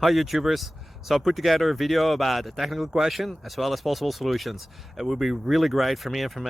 Hi YouTubers! So I put together a video about a technical question as well as possible solutions. It would be really great for me and for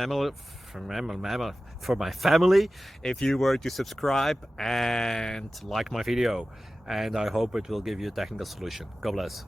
my family if you were to subscribe and like my video, and I hope it will give you a technical solution. God bless.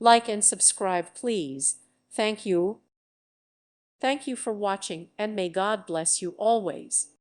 Like and subscribe, please. Thank you. Thank you for watching, and may God bless you always.